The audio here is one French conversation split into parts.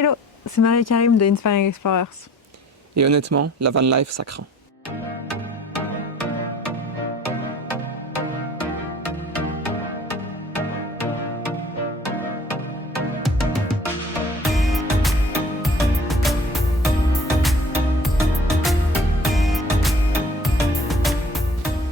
Hello, c'est Marie et Karim de Inspiring Explorers. Et honnêtement, la van life, ça craint.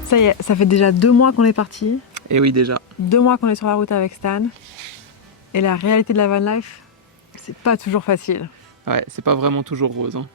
Ça y est, ça fait déjà 2 mois qu'on est parti. Et oui, déjà. 2 mois qu'on est sur la route avec Stan. Et la réalité de la van life, c'est pas toujours facile. Ouais, c'est pas vraiment toujours rose. Hein.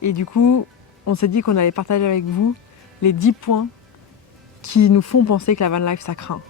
Et du coup, on s'est dit qu'on allait partager avec vous les 10 points qui nous font penser que la van life, ça craint.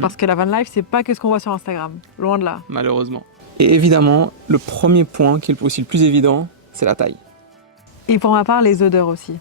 Parce que la van life, c'est pas que ce qu'on voit sur Instagram. Loin de là. Malheureusement. Et évidemment, le premier point, qui est aussi le plus évident, c'est la taille. Et pour ma part, les odeurs aussi.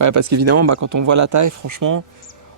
Ouais, parce qu'évidemment, quand on voit la taille, franchement,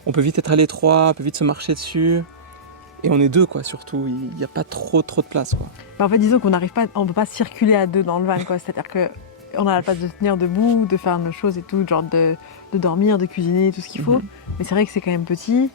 on peut vite être à l'étroit, on peut vite se marcher dessus. Et on est deux, quoi, surtout. Il n'y a pas trop de place, quoi. En fait, disons qu'on n'arrive pas, on peut pas circuler à deux dans le van, quoi. C'est-à-dire que on a la place de tenir debout, de faire nos choses et tout, genre de dormir, de cuisiner, tout ce qu'il faut. Mais c'est vrai que c'est quand même petit.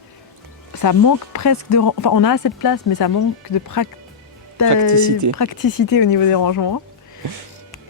Ça manque presque de... Enfin, on a assez de place, mais ça manque de praticité au niveau des rangements.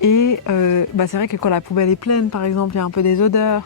Et c'est vrai que quand la poubelle est pleine, par exemple, il y a un peu des odeurs.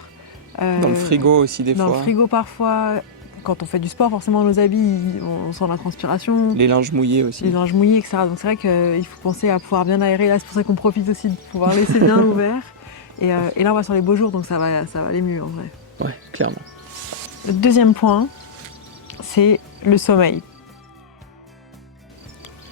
Dans le frigo aussi, des fois. Dans le frigo, parfois. Quand on fait du sport, forcément, nos habits, on sent la transpiration. Les linges mouillés aussi. Les linges mouillés, etc. Donc c'est vrai qu'il faut penser à pouvoir bien aérer. Là, c'est pour ça qu'on profite aussi de pouvoir laisser bien ouvert. Et là, on va sur les beaux jours, donc ça va aller mieux, en vrai. Ouais, clairement. Le deuxième point, c'est le sommeil.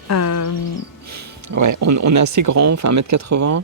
Ouais, on est assez grand, on fait 1m80,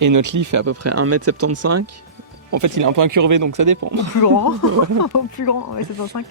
et notre lit fait à peu près 1m75. En fait, il est un peu incurvé, donc ça dépend. Plus grand, plus grand, ouais, 75.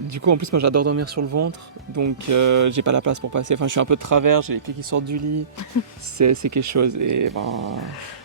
Du coup, en plus, moi, j'adore dormir sur le ventre, donc j'ai pas la place pour passer. Enfin, je suis un peu de travers, j'ai les pieds qui sortent du lit. C'est quelque chose, et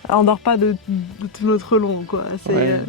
Alors, on dort pas de tout notre long, quoi. Ouais.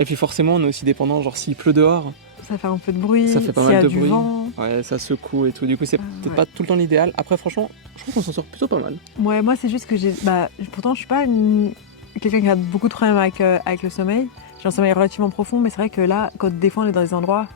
Et puis forcément, on est aussi dépendant, genre s'il pleut dehors. Ça fait un peu de bruit, ça fait pas s'il y mal a de du bruit. vent. Ouais, ça secoue et tout. Du coup, c'est peut-être pas tout le temps l'idéal. Après, franchement, je trouve qu'on s'en sort plutôt pas mal. Ouais, moi, c'est juste que pourtant, je suis pas quelqu'un qui a beaucoup de problèmes avec le sommeil. J'ai un sommeil relativement profond, mais c'est vrai que là, quand des fois on est dans des endroits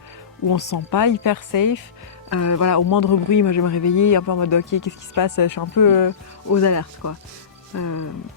où on se sent pas hyper safe, au moindre bruit, moi je vais me réveiller un peu en mode ok, qu'est-ce qui se passe? Je suis un peu aux alertes, quoi.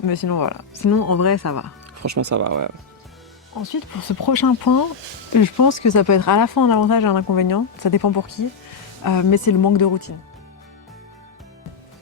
Mais sinon, voilà. Sinon, en vrai, ça va. Franchement, ça va, ouais. Ensuite, pour ce prochain point, je pense que ça peut être à la fois un avantage et un inconvénient. Ça dépend pour qui. Mais c'est le manque de routine.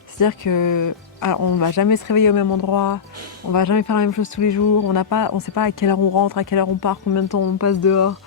C'est-à-dire que on va jamais se réveiller au même endroit, on va jamais faire la même chose tous les jours, on sait pas à quelle heure on rentre, à quelle heure on part, combien de temps on passe dehors,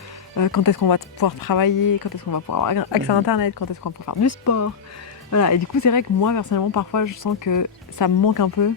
quand est-ce qu'on va pouvoir travailler, quand est-ce qu'on va pouvoir avoir accès à Internet, quand est-ce qu'on va pouvoir faire du sport. Voilà. Et du coup, c'est vrai que moi, personnellement, parfois, je sens que ça me manque un peu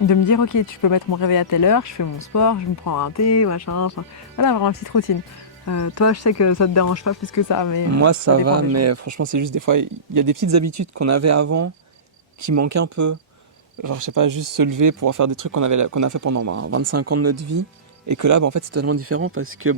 de me dire, ok, tu peux mettre mon réveil à telle heure, je fais mon sport, je me prends un thé, machin, enfin, voilà, avoir une petite routine. Toi, je sais que ça te dérange pas plus que ça, mais... Moi, ça va, mais franchement, c'est juste des fois, il y a des petites habitudes qu'on avait avant qui manquent un peu. Genre, je sais pas, juste se lever pour faire des trucs qu'on a fait pendant 25 ans de notre vie. Et que là, en fait, c'est totalement différent parce que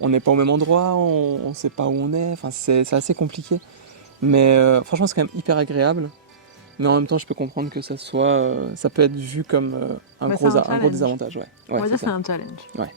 on n'est pas au même endroit, on sait pas où on est. Enfin, c'est assez compliqué. Mais franchement, c'est quand même hyper agréable. Mais en même temps, je peux comprendre que ça peut être vu comme un gros désavantage. Ouais. On va dire que c'est un challenge. Ouais.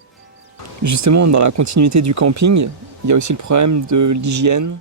Justement, dans la continuité du camping, il y a aussi le problème de l'hygiène,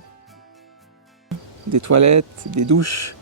des toilettes, des douches.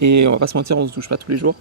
Et on va pas se mentir, on se douche pas tous les jours.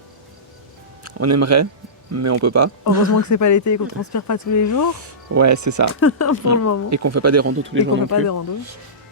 On aimerait, mais on peut pas. Heureusement que c'est pas l'été et qu'on transpire pas tous les jours. Ouais, c'est ça. Pour le moment. Et qu'on fait pas des randos tous les jours non plus.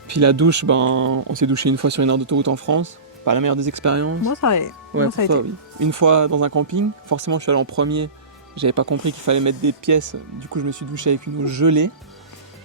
Puis la douche, on s'est douché une fois sur une heure d'autoroute en France. Pas la meilleure des expériences. Moi, ça a été. Ouais, pour toi, oui. Une fois dans un camping, forcément, je suis allé en premier. J'avais pas compris qu'il fallait mettre des pièces. Du coup, je me suis douché avec une eau gelée.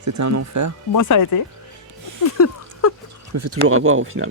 C'était un enfer. Moi, ça a été. Je me fais toujours avoir au final.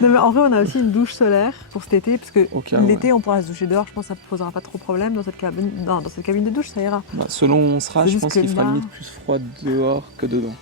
Non, mais en vrai, on a aussi une douche solaire pour cet été, parce que l'été, on pourra se doucher dehors. Je pense que ça ne posera pas trop de problème dans cette cabine. Non, dans cette cabine de douche, ça ira. Selon où on sera, je pense qu'il fera limite plus froid dehors que dedans.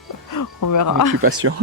On verra. Donc, je suis pas sûr.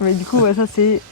Mais du coup, ça c'est...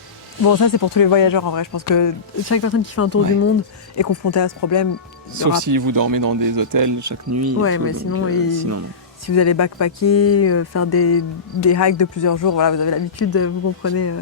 Bon, ça c'est pour tous les voyageurs en vrai. Je pense que chaque personne qui fait un tour du monde est confrontée à ce problème. Sauf si vous dormez dans des hôtels chaque nuit. Ouais, mais sinon, non. Si vous allez backpacker, faire des hikes de plusieurs jours, voilà, vous avez l'habitude, vous comprenez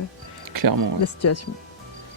clairement la situation.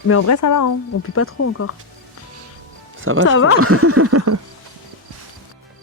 Mais en vrai, ça va, hein. On pue pas trop encore. Ça va. Ça va.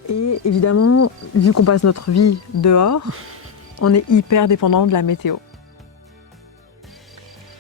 Et évidemment, vu qu'on passe notre vie dehors, on est hyper dépendant de la météo.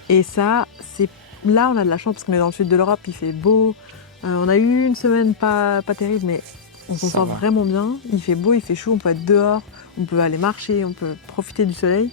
Et ça, c'est là, on a de la chance parce qu'on est dans le sud de l'Europe, il fait beau. On a eu une semaine pas terrible, mais on s'en Ça sort va. vraiment bien. Il fait beau, il fait chaud, on peut être dehors, on peut aller marcher, on peut profiter du soleil.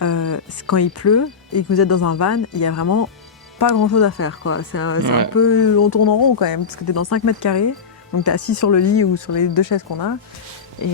Quand il pleut et que vous êtes dans un van, il y a vraiment pas grand chose à faire, quoi. C'est un Ouais. peu. On tourne en rond quand même, parce que t'es dans 5 mètres carrés, donc t'es assis sur le lit ou sur les 2 chaises qu'on a, et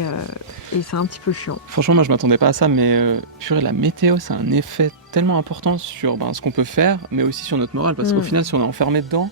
c'est un petit peu chiant. Franchement, moi je m'attendais pas à ça, mais purée, la météo, c'est un effet tellement important sur ce qu'on peut faire, mais aussi sur notre morale, parce qu'au final, si on est enfermé dedans,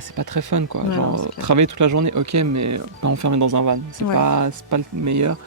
c'est pas très fun, quoi. Ouais, Genre, non, c'est clair. travailler toute la journée, ok, mais pas enfermé dans un van, c'est Ouais. pas le meilleur.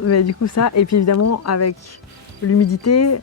Mais du coup, ça, et puis évidemment, avec l'humidité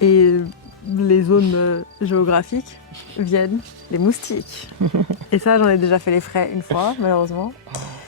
et les zones géographiques, viennent les moustiques. Et ça, j'en ai déjà fait les frais une fois, malheureusement.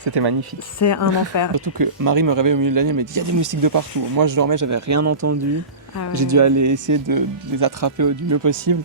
C'était magnifique. C'est un enfer. Surtout que Marie me réveille au milieu de la nuit, elle me dit il y a des moustiques de partout. Moi je dormais, j'avais rien entendu. Ah ouais. J'ai dû aller essayer de les attraper du mieux possible.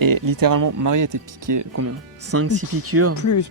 Et littéralement, Marie était piquée, combien 5-6 piqûres. Plus.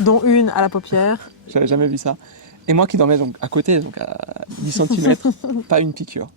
Dont une à la paupière. J'avais jamais vu ça. Et moi qui dormais donc à côté, donc à 10 cm, pas une piqûre.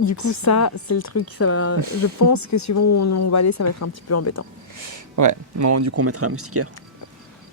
Du coup, ça, c'est le truc. Je pense que suivant où on va aller, ça va être un petit peu embêtant. Ouais, non, du coup on mettra la moustiquaire.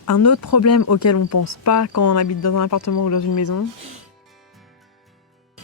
Un autre problème auquel on pense pas quand on habite dans un appartement ou dans une maison,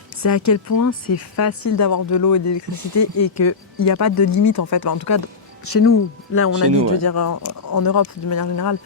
c'est à quel point c'est facile d'avoir de l'eau et de l'électricité et qu'il n'y a pas de limite en fait. Enfin, en tout cas, chez nous, là on Chez habite, nous, je veux dire, en Europe de manière générale.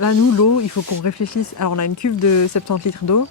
Là, nous, l'eau, il faut qu'on réfléchisse. Alors, on a une cuve de 70 litres d'eau,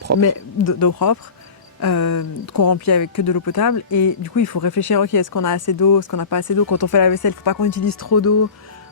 Propre. mais d'eau propre, qu'on remplit avec que de l'eau potable. Et du coup, il faut réfléchir, ok, est-ce qu'on a assez d'eau, est-ce qu'on n'a pas assez d'eau. Quand on fait la vaisselle, il ne faut pas qu'on utilise trop d'eau.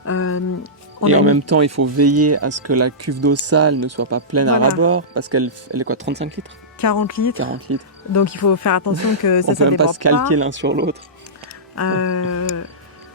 Et en même temps, il faut veiller à ce que la cuve d'eau sale ne soit pas pleine à Voilà. rabord, parce qu'elle est quoi, 35 litres 40 litres. 40 litres. Donc, il faut faire attention que On peut ça même pas déborde se calquer l'un sur l'autre.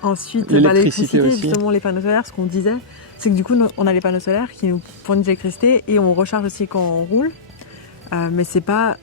Ensuite, L'électricité aussi. justement, les panneaux solaires, ce qu'on disait, c'est que du coup, on a les panneaux solaires qui nous fournissent de l'électricité et on recharge aussi quand on roule. Mais c'est pas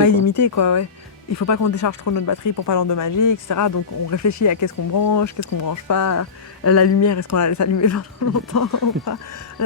illimité, quoi. Ouais. Il faut pas qu'on décharge trop notre batterie pour pas l'endommager, etc. Donc on réfléchit à qu'est-ce qu'on branche pas. La lumière, est-ce qu'on la laisse allumer pendant longtemps ou pas.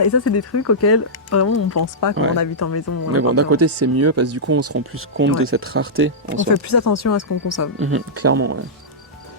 Et ça, c'est des trucs auxquels vraiment on pense pas quand on habite en maison. Mais bon, d'un côté, c'est mieux parce que du coup, on se rend plus compte de cette rareté. On fait plus attention à ce qu'on consomme. Clairement, ouais.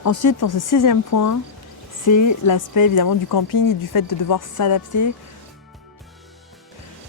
Ensuite, pour ce 6e point, c'est l'aspect évidemment du camping et du fait de devoir s'adapter,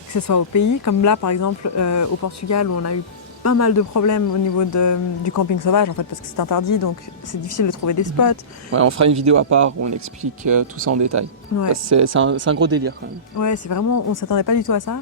que ce soit au pays, comme là par exemple au Portugal où on a eu pas mal de problèmes au niveau du camping sauvage en fait parce que c'est interdit donc c'est difficile de trouver des spots. Ouais, on fera une vidéo à part où on explique tout ça en détail. Ouais. C'est un gros délire quand même. Ouais, c'est vraiment, on s'attendait pas du tout à ça.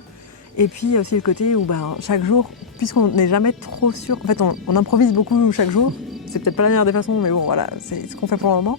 Et puis il y a aussi le côté où chaque jour, puisqu'on n'est jamais trop sûr, en fait on improvise beaucoup chaque jour, c'est peut-être pas la meilleure des façons, mais bon voilà, c'est ce qu'on fait pour le moment.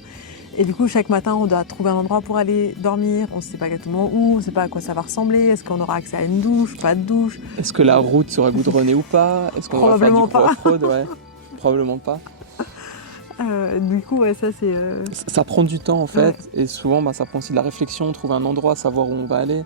Et du coup, chaque matin, on doit trouver un endroit pour aller dormir. On ne sait pas exactement où, on ne sait pas à quoi ça va ressembler. Est-ce qu'on aura accès à une douche, pas de douche? Est-ce que la route sera goudronnée ou pas? Est-ce qu'on va faire du off-road? Ouais, probablement pas. Du coup, ouais, ça c'est... Ça prend du temps en fait, et souvent ça prend aussi de la réflexion, trouver un endroit, savoir où on va aller.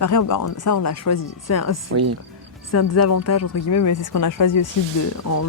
Après, ça on l'a choisi. C'est un désavantage entre guillemets, mais c'est ce qu'on a choisi aussi en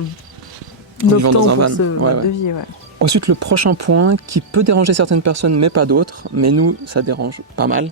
optant dans un pour van. ce mode de vie. Ouais. Ensuite, le prochain point qui peut déranger certaines personnes, mais pas d'autres, mais nous, ça dérange pas mal.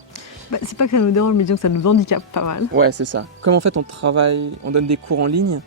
C'est pas que ça nous dérange, mais disons que ça nous handicape pas mal. Ouais, c'est ça. Comme en fait on travaille, on donne des cours en ligne,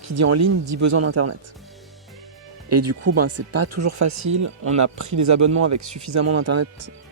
qui dit en ligne dit besoin d'internet. Et du coup, c'est pas toujours facile. On a pris des abonnements avec suffisamment d'internet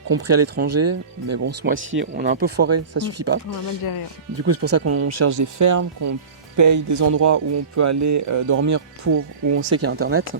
compris à l'étranger, mais bon, ce mois-ci, on a un peu foiré, ça suffit pas. On a mal géré. Du coup, c'est pour ça qu'on cherche des fermes, qu'on paye des endroits où on peut aller dormir où on sait qu'il y a internet,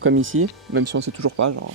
comme ici, même si on sait toujours pas. Genre,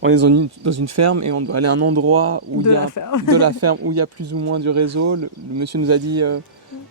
on est dans une ferme et on doit aller à un endroit où de la ferme où il y a plus ou moins du réseau. Le monsieur nous a dit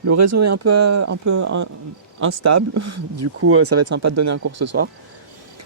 le réseau est un peu instable, du coup ça va être sympa de donner un cours ce soir.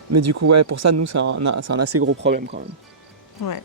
Mais du coup, ouais, pour ça, nous, c'est un assez gros problème quand même. Ouais.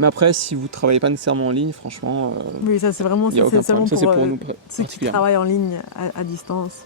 Mais après, si vous travaillez pas nécessairement en ligne, franchement, oui, ça c'est vraiment seulement pour nous ceux qui travaillent en ligne à distance.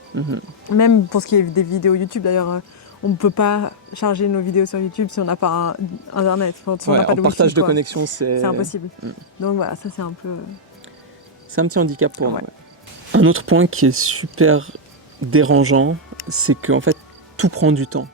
Même pour ce qui est des vidéos YouTube, d'ailleurs, on ne peut pas charger nos vidéos sur YouTube si on n'a pas internet. Si on n'a pas de partage wifi, de connexion, c'est impossible. Donc voilà, ça c'est un peu. C'est un petit handicap pour nous. Ouais. Un autre point qui est super dérangeant, c'est qu'en fait, tout prend du temps.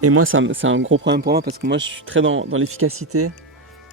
Et moi, c'est un gros problème pour moi parce que moi, je suis très dans l'efficacité.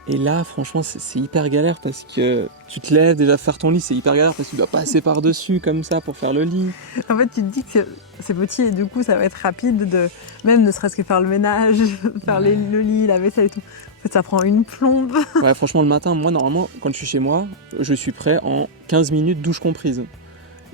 Et là, franchement, c'est hyper galère parce que tu te lèves, déjà faire ton lit, c'est hyper galère parce que tu dois passer par-dessus comme ça pour faire le lit. En fait, tu te dis que c'est petit et du coup, ça va être rapide de même ne serait-ce que faire le ménage, faire le lit, la vaisselle et tout. En fait, ça prend une plombe. Ouais, franchement, le matin, moi, normalement, quand je suis chez moi, je suis prêt en 15 minutes, douche comprise.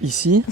Ici,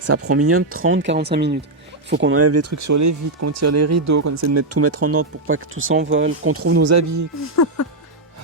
ça prend minimum 30-45 minutes. Il faut qu'on enlève les trucs sur les vitres, qu'on tire les rideaux, qu'on essaie de tout mettre en ordre pour pas que tout s'envole, qu'on trouve nos habits.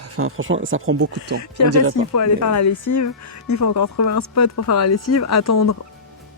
Enfin, franchement, ça prend beaucoup de temps. Puis après, s'il faut aller faire la lessive, il faut encore trouver un spot pour faire la lessive, attendre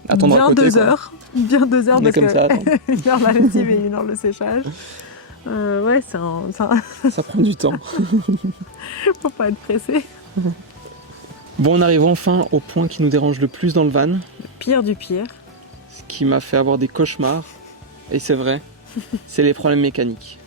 bien à côté, 2 heures. Bien 2 heures On est parce comme ça, attends. que 1 heure la lessive et 1 heure le séchage. Ouais, Ça prend du temps. faut pas être pressé. Bon, on arrive enfin au point qui nous dérange le plus dans le van, Pire du pire. ce qui m'a fait avoir des cauchemars, et c'est vrai, c'est les problèmes mécaniques.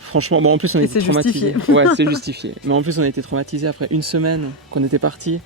Franchement, bon, en plus on a Et été c'est traumatisés. justifié. Ouais, c'est justifié. Mais en plus on a été traumatisés après une semaine qu'on était parti,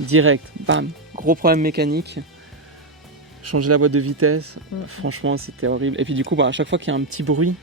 direct, bam, gros problème mécanique. Changer la boîte de vitesse, franchement c'était horrible. Et puis du coup, à chaque fois qu'il y a un petit bruit,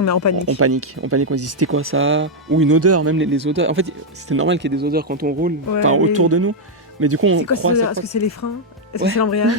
On est en panique. on panique. On panique, on se dit c'était quoi ça? Ou une odeur, même les odeurs. En fait, c'était normal qu'il y ait des odeurs quand on roule, Ouais, autour de nous. Mais du coup, on C'est quoi croit. ces odeurs? Est-ce que c'est les freins? Est-ce Ouais. que c'est l'embrayage?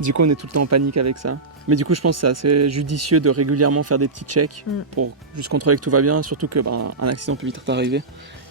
Du coup, on est tout le temps en panique avec ça. Mais du coup, je pense que c'est assez judicieux de régulièrement faire des petits checks pour juste contrôler que tout va bien, surtout que un accident peut vite arriver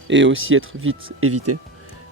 et aussi être vite évité.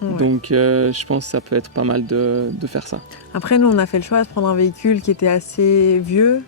Ouais. Donc, je pense que ça peut être pas mal de faire ça. Après, nous, on a fait le choix de prendre un véhicule qui était assez vieux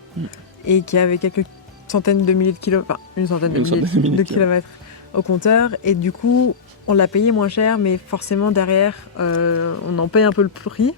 et qui avait quelques centaines de milliers de kilomètres, enfin une centaine de milliers de kilomètres au compteur. Et du coup, on l'a payé moins cher, mais forcément derrière, on en paye un peu le prix.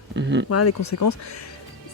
Voilà les conséquences.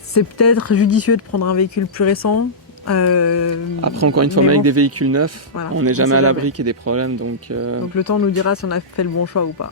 C'est peut-être judicieux de prendre un véhicule plus récent. Après, encore une fois, mais avec bon, des véhicules neufs, voilà, on n'est jamais sait à l'abri qu'il y ait des problèmes. Donc le temps nous dira si on a fait le bon choix ou pas.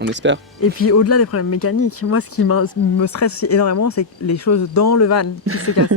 on espère. Et puis au-delà des problèmes mécaniques, moi ce qui me stresse aussi énormément, c'est les choses dans le van qui se cassent.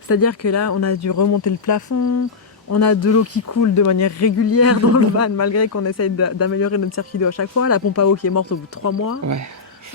C'est-à-dire que là, on a dû remonter le plafond, on a de l'eau qui coule de manière régulière dans le van, malgré qu'on essaye d'améliorer notre circuit d'eau à chaque fois. La pompe à eau qui est morte au bout de 3 mois. Ouais.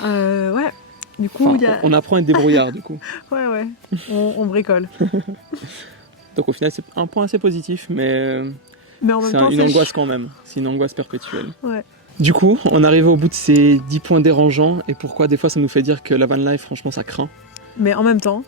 Ouais. Du coup, Enfin, on apprend à être débrouillard du coup. Ouais. On bricole. Donc au final, c'est un point assez positif, mais en même temps, une angoisse quand même. C'est une angoisse perpétuelle. Ouais. Du coup, on arrive au bout de ces 10 points dérangeants et pourquoi des fois ça nous fait dire que la van life, franchement, ça craint. Mais en même temps,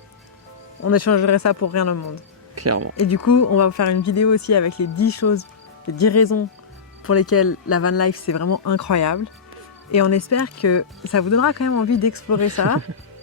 on échangerait ça pour rien au monde. Clairement. Et du coup, on va vous faire une vidéo aussi avec les 10 choses, les 10 raisons pour lesquelles la van life c'est vraiment incroyable. Et on espère que ça vous donnera quand même envie d'explorer ça,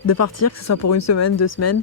de partir, que ce soit pour 1 semaine, 2 semaines,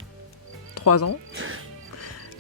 3 ans,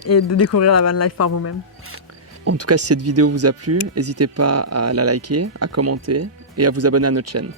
et de découvrir la van life par vous-même. En tout cas, si cette vidéo vous a plu, n'hésitez pas à la liker, à commenter et à vous abonner à notre chaîne.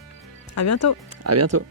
À bientôt! À bientôt!